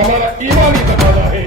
हमारा ईमानी तकाजा है।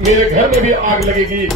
मेरे घर में भी आग लगेगी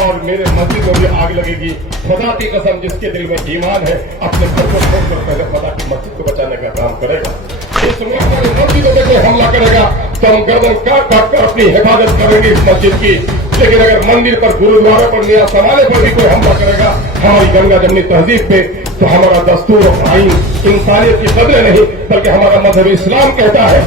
और मेरे मस्जिद में भी आग लगेगी। खुदा की कसम, जिसके दिल में ईमान है अपने घर को छोड़कर पहले खुदा की मस्जिद को बचाने का काम करेगा। इस मस्जिदों में कोई हमला करेगा तो हम गर्दन काट काट कर अपनी हिफाजत करेंगे इस मस्जिद की। लेकिन अगर मंदिर पर, गुरुद्वारे पर, नया समाने पर भी कोई हमला करेगा हमारी गंगा जमनी तहजीब पे, तो हमारा दस्तूर और आइन इंसानियत की कदर नहीं बल्कि हमारा मजहब इस्लाम कहता है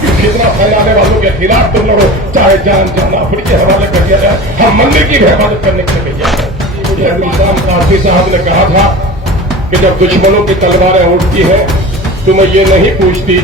कि फितना फैलाने वालों के खिलाफ तुम लड़ो, चाहे जान जाफरी के हवाले कर दिया जाए। हम मंदिर की भी हिफाजत करने के लिए तैयार हैं। इमाम काफी साहब ने कहा था कि जब दुश्मनों की तलवारें उठती हैं तो मैं ये नहीं पूछती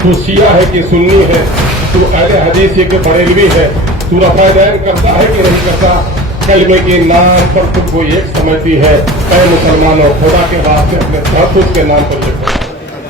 तू शिया है कि सुन्नी है, तू अहले हदीस है कि बरेलवी है, तू रफ़ादैन करता है कि नहीं करता, कलमे के नाम पर तुमको एक समझती है। ऐ मुसलमानों, खुदा के वास्ते अपने तहफ़्फ़ुज़ के नाम पर लिखो।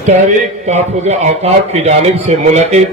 तहरीक तहफ़्फ़ुज़ औक़ात की जानिब से मुनक़िद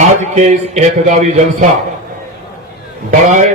आज के इस एहतजाजी जलसा बड़ाए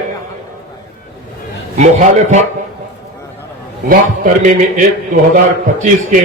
मुखालिफत वक्त तरमीमी 1/2025 के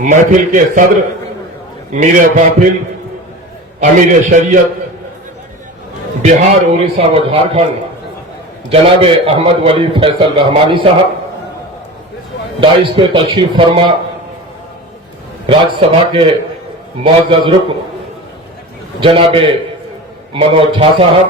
महफिल के सदर मीर महफिल अमीर शरीयत बिहार, उड़ीसा व झारखंड जनाब अहमद वली फैसल रहमानी साहब, दाइश पे तशरीफ फरमा राज्यसभा के मुअज़्ज़ज़ रुकन जनाब मनोज झा साहब,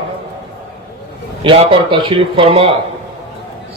यहाँ पर तशरीफ फरमा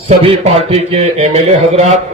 सभी पार्टी के एमएलए हजरात,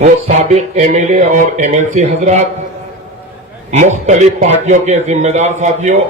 वो साबिक एमएलए और एमएलसी हजरात, मुख्तलिफ पार्टियों के जिम्मेदार साथियों,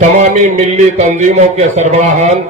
तमामी मिल्ली तंजीमों के सरबराहान,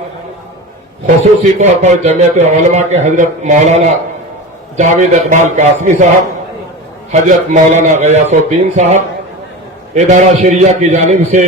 खुसूसी तौर पर जमीयत उलमा के हजरत मौलाना जावेद इकबाल कासमी साहब, हजरत मौलाना गयासुद्दीन साहब, इदारा शरिया की जानिब से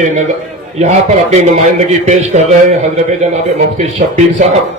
यहाँ पर अपनी नुमाइंदगी पेश कर रहे हैं हजरत जनाब मुफ्ती शब्बीर साहब,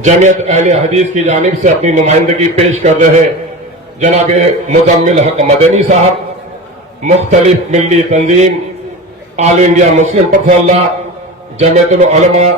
जमीयत अहले हदीस की जानिब से अपनी नुमाइंदगी पेश कर रहे जनाब मुजम्मिल हक मदनी साहब, मुख्तलिफ मिल्ली तंजीम, all India Muslim personal law, Jamiat Ulama,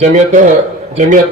Jamiat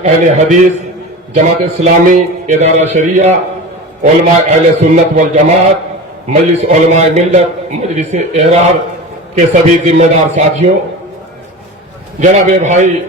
अहले हदीस, जमात इस्लामी, इदारा शरिया, उलमा अहले सुन्नत वल जमात, मजलिस उलमा मिल्लत, मजलिस एहरार के सभी जिम्मेदार साथियों, जनाब भाई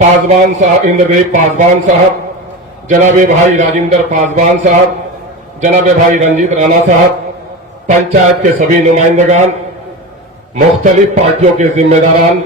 पासवान साहब, इंद्रदेव पासवान साहब, जनाब भाई राजेंद्र पासवान साहब, जनाब भाई रंजीत राणा साहब, पंचायत के सभी नुमाइंदगान, मुख्तलिफ पार्टियों के जिम्मेदारान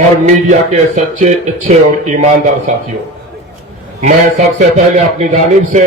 और मीडिया के सच्चे, अच्छे और ईमानदार साथियों, मैं सबसे पहले अपनी जानिब से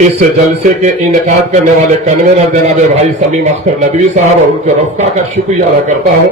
इस जलसे के इनेकाद करने वाले कन्वीनर जनाब भाई समीम अख्तर नदवी साहब और उनके रफ़्का का शुक्रिया अदा करता हूं,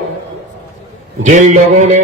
जिन लोगों ने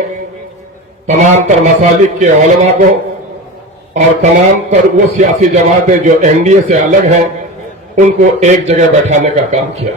तमाम तर मसालिक के उलमा को और तमाम तर वो सियासी जमातें जो एनडीए से अलग हैं उनको एक जगह बैठाने का काम किया।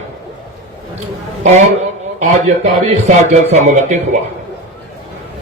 और आज यह तारीख साथ जलसा मुनक़िद हुआ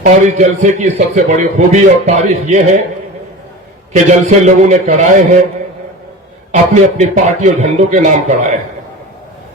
और इस जलसे की सबसे बड़ी खूबी और तारीख ये है कि जलसे लोगों ने कराए हैं अपनी अपनी पार्टी और झंडों के नाम कराए हैं,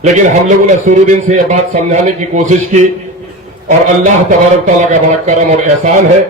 लेकिन हम लोगों ने शुरू दिन से यह बात समझाने की कोशिश की और अल्लाह तबारक तआला का बड़ा करम और एहसान है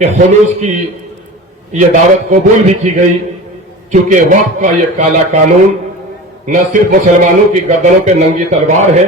कि खुलूस की यह दावत कबूल भी की गई, चूंकि वक्त का यह काला कानून न सिर्फ मुसलमानों की गर्दनों पे नंगी तलवार है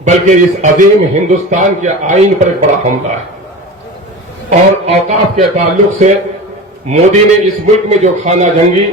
बल्कि इस अजीम हिंदुस्तान के आईन पर एक बड़ा हमला है। और औकाफ के ताल्लुक से मोदी ने इस मुल्क में जो खाना जंगी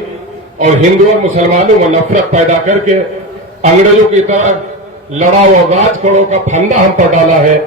और हिंदू और मुसलमानों में नफरत पैदा करके अंग्रेजों की तरह लड़ाओ और राज करो का फंदा हम पर डाला है,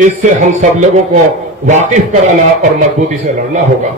इससे हम सब लोगों को वाकिफ कराना और मजबूती से लड़ना होगा।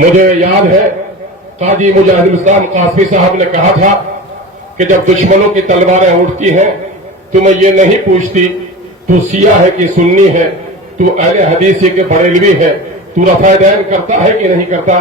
मुझे याद है काजी मुजाहिदुल इस्लाम कासमी साहब ने कहा था कि जब दुश्मनों की तलवारें उठती हैं तो मैं ये नहीं पूछती तू शिया है कि सुन्नी है, तू अहले हदीस है कि बरेलवी है, तू रफ़ादैन करता है कि नहीं करता,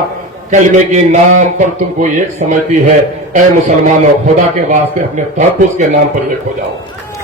कलमे के नाम पर तुमको एक समझती है। ऐ मुसलमानों, खुदा के वास्ते अपने तहफ़्फ़ुज़ के नाम पर एक हो जाओ।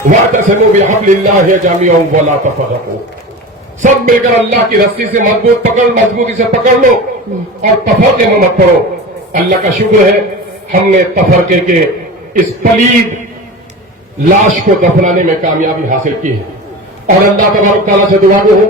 वातसिमू बिहब्लिल्लाहि जमीअन वला तफ़र्रक़ू, सब मिलकर अल्लाह की रस्सी से मजबूती से पकड़ लो और तफरके में मत पड़ो। अल्लाह का शुक्र है हमने तफरके के इस पलीद लाश को दफनाने में कामयाबी हासिल की है और अल्लाह तबारक तआला से दुआ हूं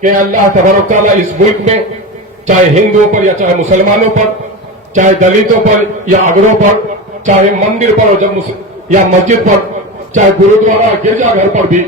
कि अल्लाह तबारक तआला इस मुल्क में चाहे हिंदुओं पर या चाहे मुसलमानों पर, चाहे दलितों पर या अगरों पर, चाहे मंदिर पर और जब या मस्जिद पर, चाहे गुरुद्वारा गिरजा घर पर भी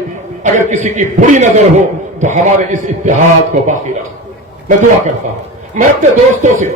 अगर किसी की बुरी नजर हो तो हमारे इस इत्तेहाद को बाकी रख। मैं दुआ करता हूं। मैं अपने दोस्तों से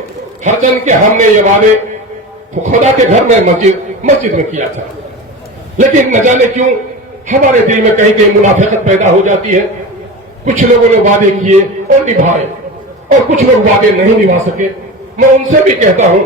हर जन के हमने ये वादे खुदा के घर में मस्जिद में किया था, लेकिन न जाने क्यों हमारे दिल में कहीं कहीं मुनाफिकत पैदा हो जाती है। कुछ लोगों ने वादे किए और निभाए और कुछ लोग वादे नहीं निभा सके। मैं उनसे भी कहता हूं,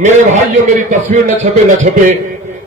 मेरे भाइयों, मेरी तस्वीर न छपे,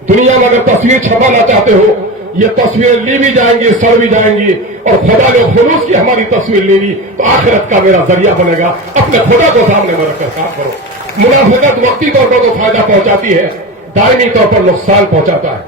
दुनिया में अगर तस्वीर छपाना चाहते हो, ये तस्वीरें ली भी जाएंगी, सड़ भी जाएंगी, और खुदा ने खुलूस की हमारी तस्वीर ले ली तो आखिरत का मेरा जरिया बनेगा। अपने खुदा को सामने में रखकर काम करो। मुनाफिकत वक्ती तौर पर तो फायदा पहुंचाती है, दायमी तौर पर नुकसान पहुंचाता है।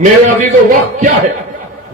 मेरे अजीजों, वक्त क्या है?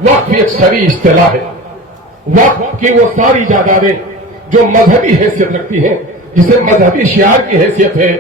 वक्त एक शरई इस्तिलाह है। वक्त की वो सारी जायदादें जो मजहबी हैसियत रखती हैं, जिसे मजहबी शियार की हैसियत है,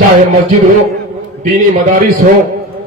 चाहे मस्जिद हो, दीनी मदारिस हो,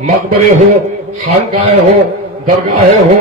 मकबरे हो, खानकाहें हो, दरगाहें हो,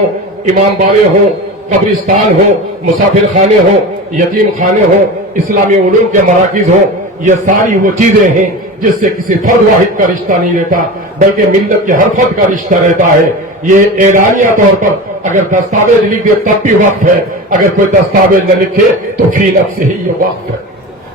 इमाम बारे हो, कब्रिस्तान हो, मुसाफिर खाने हो, यतीम खाने हो, इस्लामी उलूम के मराकिज हो, ये सारी वो चीजें हैं जिससे किसी फर्द वाहिद का रिश्ता नहीं रहता, बल्कि मिल्लत के हर फर्द का रिश्ता रहता है। ये एलानिया तौर पर अगर दस्तावेज लिख दे तब भी वक्त है, अगर कोई दस्तावेज न लिखे तो फी नफ्स ही ये वक्त है।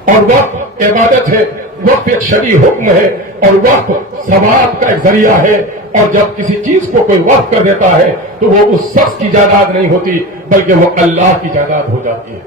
और वक्त इबादत है, वक्त एक शरई हुक्म है, और वक्त सवाब का एक जरिया है। और जब किसी चीज को कोई वक्त कर देता है तो वो उस शख्स की जायदाद नहीं होती, बल्कि वो अल्लाह की जायदाद हो जाती है।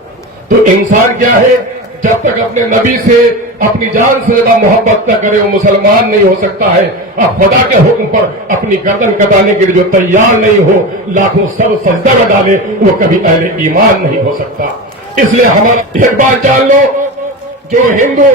तो इंसान क्या है? जब तक अपने नबी से अपनी जान से ज्यादा मोहब्बत न करे वो मुसलमान नहीं हो सकता है। अब खुदा के हुक्म पर अपनी गर्दन कटाने के लिए जो तैयार नहीं हो, लाखों सर सजदा में डाले, वो कभी अहले ईमान नहीं हो सकता। इसलिए हमारा एक बात जान लो, जो हिंदू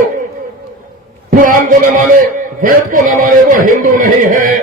कुरान को न माने, वेद को न माने, वो हिंदू नहीं है।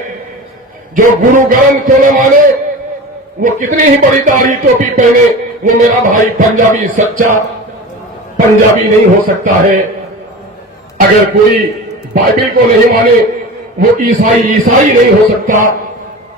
जो गुरु ग्रंथ को न माने, वो कितनी ही बड़ी दाढ़ी टोपी पहने, वो मेरा भाई पंजाबी सच्चा पंजाबी नहीं हो सकता है। अगर कोई बाइबल को नहीं माने, वो ईसाई नहीं हो सकता।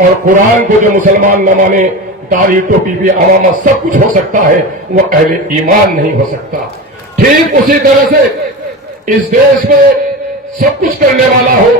और कुरान को जो मुसलमान न माने, दाढ़ी टोपी भी अमामा सब कुछ हो सकता है, वो अहले ईमान नहीं हो सकता। ठीक उसी तरह से इस देश में सब कुछ करने वाला हो,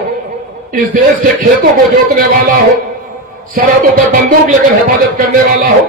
इस देश के खेतों को जोतने वाला हो, सरहदों पर बंदूक लेकर हिफाजत करने वाला हो,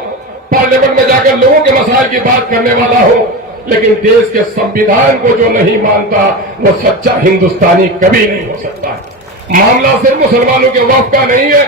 पार्लियामेंट में जाकर लोगों के मसाइल की बात करने वाला हो, लेकिन देश के संविधान को जो नहीं मानता वो सच्चा हिंदुस्तानी कभी नहीं हो सकता है। मामला सिर्फ मुसलमानों के वक्फ का नहीं है,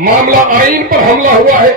मामला आईन पर हमला हुआ है।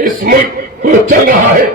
इस मुल्क को चल रहा है,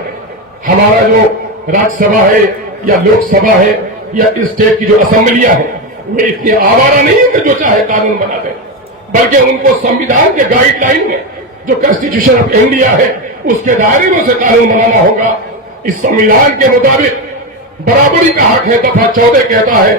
हमारा जो राज्यसभा है या लोकसभा है या स्टेट की जो असेंबलियां हैं, वे इतनी आवारा नहीं है कि जो चाहे कानून बना दे, बल्कि उनको संविधान के गाइडलाइन में जो कॉन्स्टिट्यूशन ऑफ इंडिया है उसके दायरे में से कानून बनाना होगा। इस संविधान के मुताबिक बराबरी का हक है। दफा 14 कहता है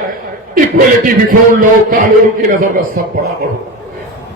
इक्वलिटी बिफोर लॉ, कानून की नजर में सब बराबर हो।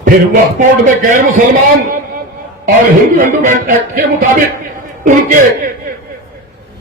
फिर वह कोर्ट में गैर मुसलमान और हिंदू एंडोमेंट एक्ट के मुताबिक उनके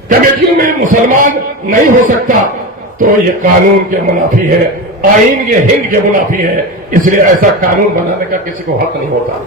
कमेटियों में मुसलमान नहीं हो सकता, तो ये कानून के मुनाफी है, आईन के हिंद के मुनाफी है। इसलिए ऐसा कानून बनाने का किसी को हक नहीं होता।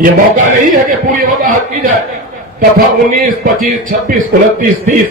ये मौका नहीं है कि पूरी वजाहत की जाए। दफा 19, 25, 26, 29, 30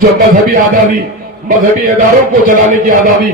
जो मजहबी आजादी, मजहबी इदारों को चलाने की आजादी,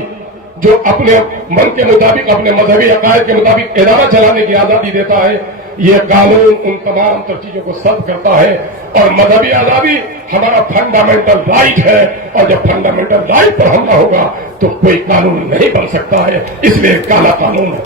जो अपने मन के मुताबिक, अपने मजहबी अकायद के मुताबिक इदारा चलाने की आजादी देता है, ये कानून उन तमाम तर चीजों को सर्व करता है। और मजहबी आजादी हमारा फंडामेंटल राइट है, और जब फंडामेंटल राइट पर हमला होगा तो कोई कानून नहीं बन सकता है। इसलिए काला कानून है।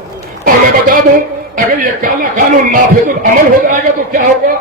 और मैं बता दूं, अगर ये काला कानून नाफिजुल अमल हो जाएगा तो क्या होगा?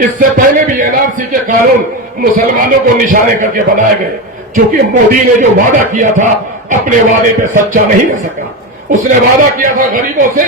इससे पहले भी एनआरसी के कानून मुसलमानों को निशाने करके बनाए गए। चूंकि मोदी ने जो वादा किया था अपने वादे पे सच्चा नहीं रह सका। उसने वादा किया था गरीबों से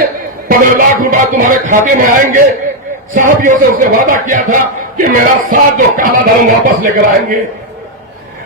15 लाख रुपए तुम्हारे खाते में आएंगे। साहबियों से उसने वादा किया था कि मेरा साथ जो काला धन वापस लेकर आएंगे,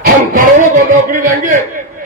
हम करोड़ों को नौकरी देंगे,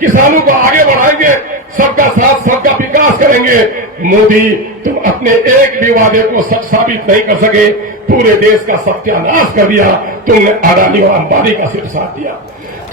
किसानों को आगे बढ़ाएंगे, सबका साथ सबका विकास करेंगे। मोदी, तुम अपने एक भी वादे को सच साबित नहीं कर सके, पूरे देश का सत्यानाश कर दिया। तुमने अडानी और अंबानी का सिर्फ साथ दिया।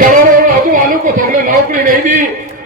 करोड़ों नौजवानों को तुमने नौकरी नहीं दी,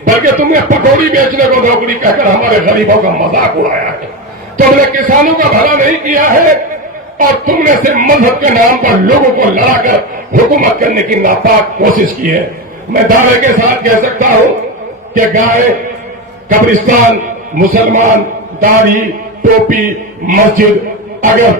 बल्कि तुमने पकौड़ी बेचने को नौकरी कहकर हमारे गरीबों का मजाक उड़ाया है। तुमने किसानों का भला नहीं किया है, और तुमने सिर्फ मजहब के नाम पर लोगों को लड़ाकर हुकूमत करने की नापाक कोशिश की है। मैं दावे के साथ कह सकता हूं कि गाय, कब्रिस्तान, मुसलमान, दाढ़ी, टोपी, मस्जिद अगर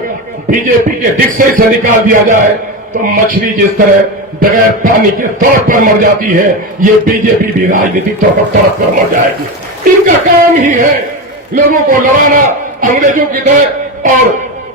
बीजेपी के डिक्शनरी से निकाल दिया जाए तो मछली जिस तरह बगैर पानी के तड़प पर मर जाती है, ये बीजेपी भी राजनीतिक तौर पर तड़प कर मर जाएगी। इनका काम ही है लोगों को लड़ाना अंग्रेजों की तरह और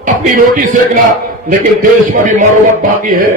अपनी रोटी सेकना, लेकिन देश में भी मरोमत बाकी है,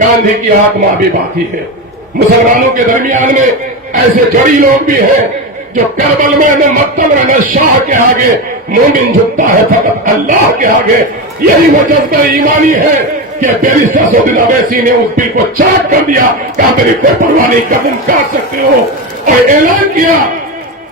गांधी की आत्मा भी बाकी है। मुसलमानों के दरमियान में ऐसे जड़ी लोग भी हैं जो करबल में न मक्तब में न शाह के आगे मोमिन झुकता है फकत अल्लाह के आगे। यही वो जज्बा ईमानी है कि बैरिस्टर सऊदी अवैसी ने उस बिल को चाक कर दिया, कहा मेरी कोई परवाह नहीं, कदम काट सकते हो, और ऐलान किया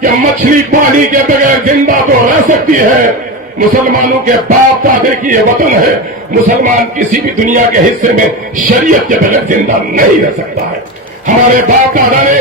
कि मछली पानी के बगैर जिंदा तो रह सकती है। मुसलमानों के बाप दादे की ये वतन है, मुसलमान किसी भी दुनिया के हिस्से में शरीयत के बगैर जिंदा नहीं रह सकता है। हमारे बाप दादा ने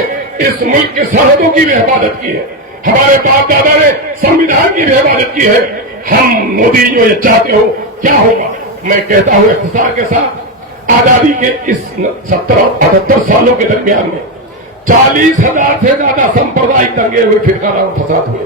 इस मुल्क की सरहदों की भी हिफाजत की है, हमारे बाप दादा ने संविधान की भी हिफाजत की है। हम मोदी जो ये चाहते हो क्या होगा? मैं कहता हूं इख्तिसार के साथ, आजादी के इस 70-78 सालों के दरमियान में 40,000 से ज्यादा सांप्रदायिक दंगे हुए, फिरकाना और फसाद हुए।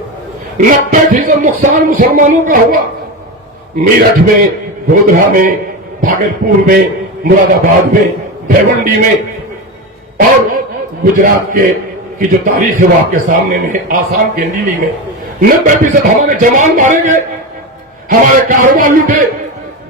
90% नुकसान मुसलमानों का हुआ। मेरठ में, गोधरा में, भागलपुर में, मुरादाबाद में, भिवंडी में, और गुजरात के की जो तारीख है वो आपके सामने में है। आसाम के नीली में 90% हमारे जवान मारे गए, हमारे कारोबार लूटे,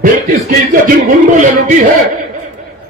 बिल्किस की इज्जत जिन गुंडों ने लूटी है,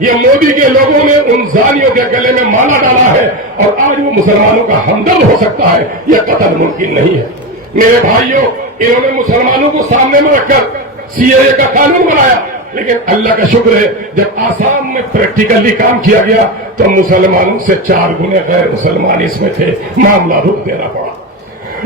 ये मोदी के लोगों ने उन जालियों के गले में माला डाला है, और आज वो मुसलमानों का हमदर्द हो सकता है, ये कतई मुमकिन नहीं है। मेरे भाइयों, इन्होंने मुसलमानों को सामने में रखकर सीएए का कानून बनाया, लेकिन अल्लाह का शुक्र है जब आसाम में प्रैक्टिकली काम किया गया तो मुसलमानों से 4 गुने गैर मुसलमान इसमें थे, मामला रुक देना पड़ा।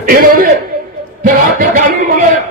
इन्होंने तलाक का कानून बनाया,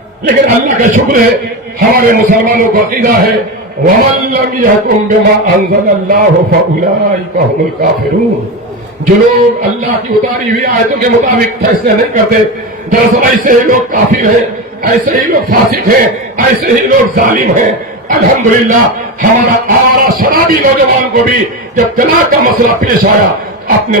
लेकिन अल्लाह का शुक्र है हमारे मुसलमानों का अकीदा है वमन लम यहकुम बिमा अंज़लल्लाहु फउलाइका हुमुल काफिरून। जो लोग अल्लाह की उतारी हुई आयतों के मुताबिक फैसले नहीं करते, दरअसल ऐसे ही लोग काफिर हैं, ऐसे ही लोग फासिक हैं, ऐसे ही लोग जालिम हैं। अल्हम्दुलिल्लाह हमारा आवारा शराबी नौजवान को भी जब तलाक का मसला पेश आया, अपने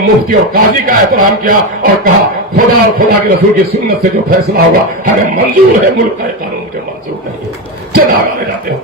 मुफ्ती और काजी का एहतराम किया और कहा खुदा और खुदा के रसूल की सुन्नत से जो फैसला होगा हमें मंजूर है, मुल्क का कानून के मंजूर नहीं है। चला गाने जाते हो।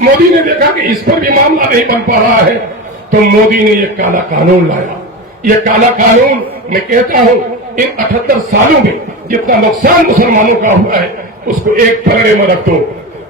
मोदी ने देखा कि इस पर भी मामला नहीं बन पा रहा है, तो मोदी ने ये काला कानून लाया। ये काला कानून, मैं कहता हूं इन 78 सालों में जितना नुकसान मुसलमानों का हुआ है उसको एक पलड़े में रख दो,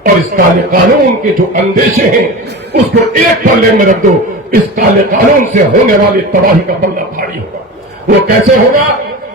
और इस काले कानून के जो अंदेशे हैं उसको एक पलड़े में रख दो। इस काले कानून से होने वाली तबाही का बल्ला भारी होगा। वो कैसे होगा?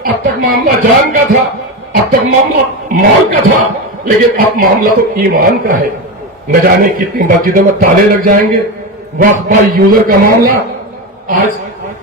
अब तक मामला जान का था, अब तक मामला माल का था, लेकिन अब मामला तो ईमान का है। न जाने कितनी मस्जिदों में ताले लग जाएंगे। वक्फ बाई यूजर का मामला, आज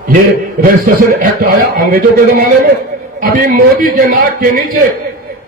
ये रजिस्ट्रेशन एक्ट आया अंग्रेजों के जमाने में, अभी मोदी के नाक के नीचे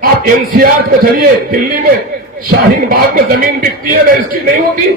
आप एनसीआर पे चलिए, दिल्ली में शाहीन बाग में जमीन बिकती है, रजिस्ट्री नहीं होती,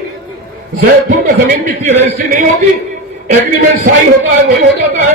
जैदपुर में जमीन बिकती है, रजिस्ट्री नहीं होती, एग्रीमेंट साइन होता है वही हो जाता है।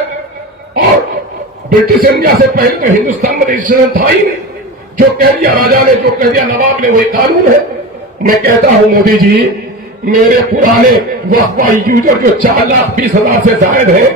और ब्रिटिश इंडिया से पहले तो हिंदुस्तान में रजिस्ट्रेशन था ही नहीं, जो कह दिया राजा ने, जो कह दिया नवाब ने, वही कानून है। मैं कहता हूं मोदी जी, मेरे पुराने वक्फ बाई यूजर जो 4,20,000 से जायद है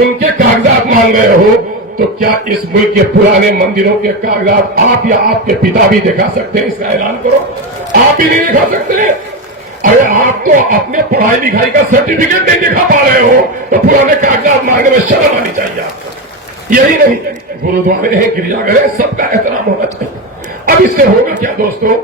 उनके कागजात मांग रहे हो, तो क्या इस मुल्क के पुराने मंदिरों के कागजात आप या आपके पिता भी दिखा सकते हैं? इसका ऐलान करो। आप भी नहीं दिखा सकते? अरे आप तो अपने पढ़ाई लिखाई का सर्टिफिकेट नहीं दिखा पा रहे हो, तो पुराने कागजात मांगने में शर्म आनी चाहिए आपको। यही नहीं, गुरुद्वारे हैं, गिरजाघर है, सबका एहतराम होना चाहिए। अब इससे होगा क्या दोस्तों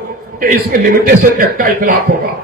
कि इसमें लिमिटेशन एक्ट का इतलाफ होगा,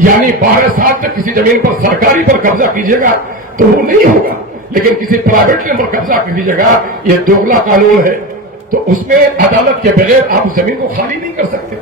यानी 12 साल तक किसी जमीन पर सरकारी पर कब्जा कीजिएगा तो वो नहीं होगा, लेकिन किसी प्राइवेट लैंड पर कब्जा कीजिएगा, ये दोगला कानून है, तो उसमें अदालत के बगैर आप उस जमीन को खाली नहीं कर सकते।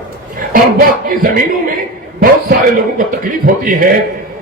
और वक्त की जमीनों में बहुत सारे लोगों को तकलीफ होती है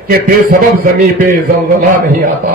कि बेसबब जमीन पे जलजला नहीं आता,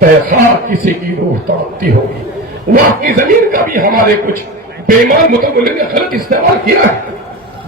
तैखा किसी की रूह तड़पती होगी। वक्त की जमीन का भी हमारे कुछ बेईमान मुतवल्लिद ने गलत इस्तेमाल किया है,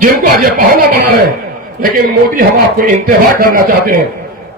जिनको आज ये बहाना बना रहे हैं। लेकिन मोदी हम आपको इंतहा करना चाहते हैं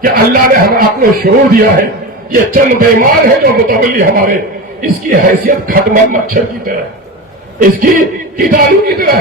कि अल्लाह ने हमें आपको शोर दिया है, ये चंद बेईमान है जो मुतवल्ली हमारे, इसकी हैसियत खटमल मच्छर की तरह, इसकी कीटाणु की तरह।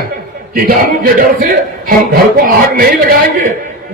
कीटाणु के डर से हम घर को आग नहीं लगाएंगे,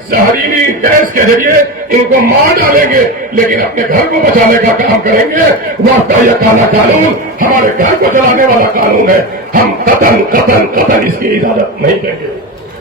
जहरीली गैस के जरिए इनको मार डालेंगे, लेकिन अपने घर को बचाने का काम करेंगे। वह यह काला कानून हमारे घर को जलाने वाला कानून है। हम कतन कतन कतन इसकी इजाजत नहीं देंगे।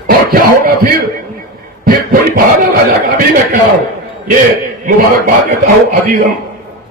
और क्या होगा फिर कोई बहाना आ जाएगा। अभी मैं कह रहा हूं, ये मुबारकबाद देता हूं अजीजम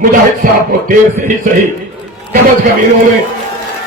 मुजाहिद साहब को, देर से ही सही कम अज कम इन्होंने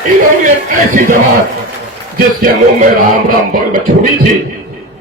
एक ऐसी जमात जिसके मुंह में राम राम बगल में छुरी थी,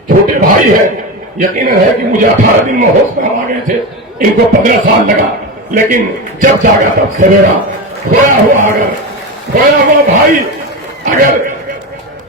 छोटे भाई है, यकीनन है कि मुझे 18 दिन में होश में आ गए थे, इनको 15 साल लगा, लेकिन जब जागा तब सवेरा। खोया हुआ भाई अगर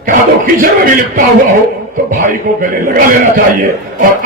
कादो कीचड़ में भी लिपटा हुआ हो तो भाई को गले लगा लेना चाहिए। और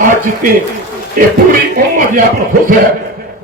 आज जितनी ये पूरी उम्मत यहाँ पर खुश है,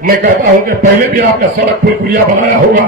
मैं कहता हूं कि पहले भी आपने सड़क पुल पुलिया बनाया होगा,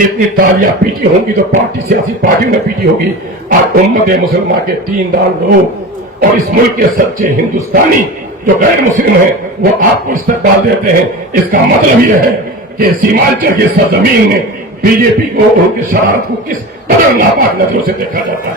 इतनी तालियां पीटी होंगी तो सियासी पार्टियों ने पीटी होगी। आज उम्मत मुसलमान के दीनदार लोग और इस मुल्क के सच्चे हिंदुस्तानी जो गैर मुस्लिम है वो आपको इस्तकबाल देते हैं। इसका मतलब यह है कि सीमांचल की सरजमीन में बीजेपी को उनकी शरारत को किस कदर नापाक नजरों से देखा जाता है।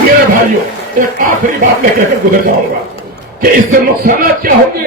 मेरे भाइयों, एक आखिरी बात मैं कहकर गुजर जाऊंगा कि इससे नुकसान क्या होंगे।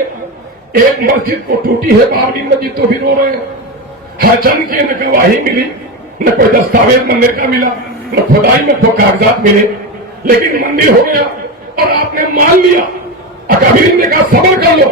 एक मस्जिद को टूटी है बाबरी मस्जिद तो भी रो रहे हैं, हर चंद की न गवाही मिली, न कोई दस्तावेज मंदिर का मिला, न खुदाई में कोई कागजात मिले, लेकिन मंदिर हो गया और आपने मान लिया। अकाबिरीन ने कहा सबर कर लो,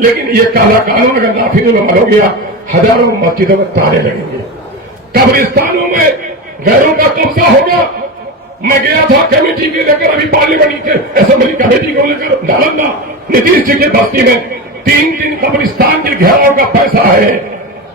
लेकिन ये काला कानून अगर नाफिजुल अमल हो गया, हजारों मस्जिदों में ताले लगेंगे, कब्रिस्तानों में गैरों का कब्जा होगा। मैं गया था कमेटी के लेकर, अभी पार्लियामेंट के असेंबली कमेटी को लेकर नालंदा नीतीश जी की बस्ती में 3 कब्रिस्तान के घेराव का पैसा है,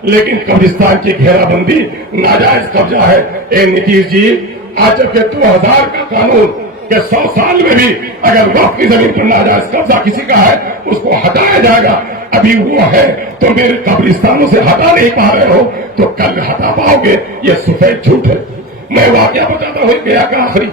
लेकिन कब्रिस्तान की घेराबंदी नाजायज कब्जा है। ए नीतीश जी, आज जबकि 2000 का कानून के 100 साल में भी अगर वक्त की जमीन पर नाजायज कब्जा किसी का है उसको हटाया जाएगा, अभी हुआ है तो मेरे कब्रिस्तानों से हटा नहीं पा रहे हो तो कल हटा पाओगे, ये सफेद झूठ है। मैं वाकया बताता हूं गया का आखिरी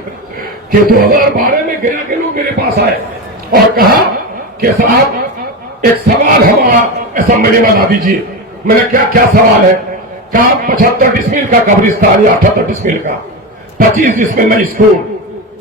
कि 2012 में गया के लोग मेरे पास आए और कहा कि साहब एक सवाल हमारा असेंबली में ला दीजिए। मैंने क्या सवाल है? कहा 75 डिसमिल का कब्रिस्तान या 78 डिसमिल का, 25 डिसमिल में स्कूल,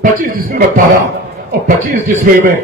25 डिसमिल में तालाब और 25 डिसमिल में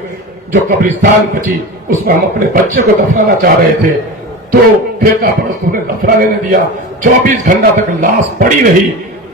जो कब्रिस्तान बची उसमें हम अपने बच्चे को दफनाना चाह रहे थे, तो ठेका परस्तों ने दफनाने नहीं दिया। 24 घंटा तक लाश पड़ी रही।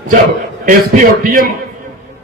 जब एसपी और डीएम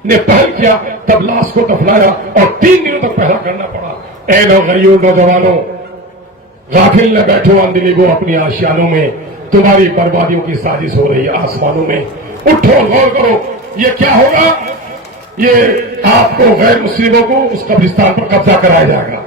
ने पहल किया तब लाश को दफनाया और 3 दिनों तक पहला करना पड़ा। ए गरीब नौजवानों, गाफिल न बैठो अंधेरी वो अपनी आशियानों में, तुम्हारी बर्बादियों की साजिश हो रही है आसमानों में। उठो, गौर करो, ये क्या होगा? ये आपको गैर मुस्लिमों को उस कब्रिस्तान पर कब्जा कराया जाएगा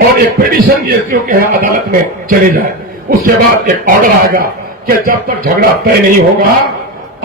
और एक पिटीशन ये के यहाँ अदालत में चले जाए। उसके बाद एक ऑर्डर आएगा कि जब तक झगड़ा तय नहीं होगा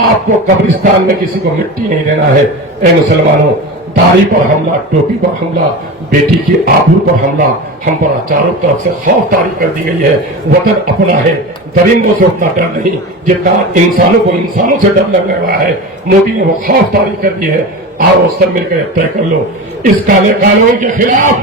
आपको कब्रिस्तान में किसी को मिट्टी नहीं देना है। ए मुसलमानों, दाढ़ी पर हमला, टोपी पर हमला, बेटी की आबरू पर हमला, हम पर चारों तरफ से खौफ तारी कर दी गई है। वतन अपना है, दरिंदों से उतना डर नहीं जितना इंसानों को इंसानों से डर लगने वाला है। मोदी ने वो खौफ तारी कर दी है। आओ सब मिलकर तय कर लो, इस काले कानून के खिलाफ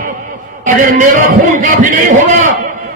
अगर मेरा खून काफी नहीं होगा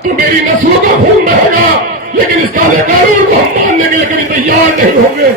तो मेरी नस्लों का खून बहेगा, लेकिन इस काले कानून को हम मानने के लिए कभी तैयार नहीं होंगे।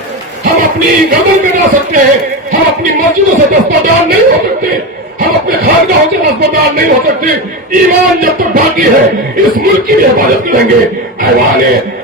हम अपनी गर्दन में जा सकते हैं, हम अपनी मस्जिदों से दस्तबरदार नहीं हो सकते, हम अपने खानगाहों से दस्तबरदार नहीं हो सकते। ईमान जब तक बाकी है इस मुल्क की भी हिफाजत करेंगे, ऐवान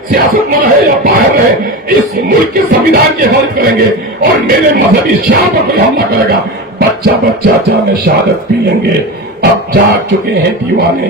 सियासत में रहे या बाहर रहे, इस मुल्क के संविधान की हिफाजत करेंगे। और मेरे मजहबी शाह पर कोई हमला करेगा, बच्चा बच्चा जाने शहादत पी लेंगे। अब जाग चुके हैं दीवाने,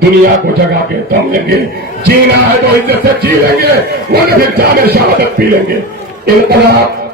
दुनिया को जगा के दम लेंगे। जीना है तो इज्जत से जी लेंगे, वरना फिर जाने शहादत पी लेंगे। इनकलाब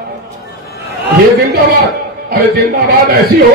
ये जिंदाबाद, अरे जिंदाबाद ऐसी हो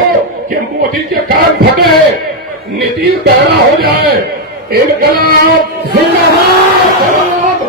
कि मोदी के कान फटे, नीतीश बहरा हो जाए। इनकलाब जिंदाबाद,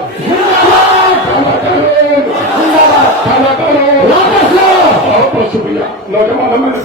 बहुत बहुत शुक्रिया। नौजवानों मैंने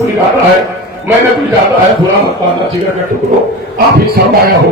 कुछ डाला है, बुरा मत मानना, जिगर के टुकड़ो, आप ही सरमाया हो।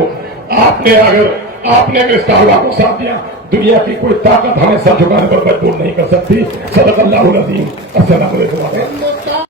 आपने अगर इस दावा को साथ दिया, दुनिया की कोई ताकत हमें सर झुकाने पर मजबूर नहीं कर सकती। सदक़ल्लाहुल अज़ीम। अस्सलामु अलैकुम।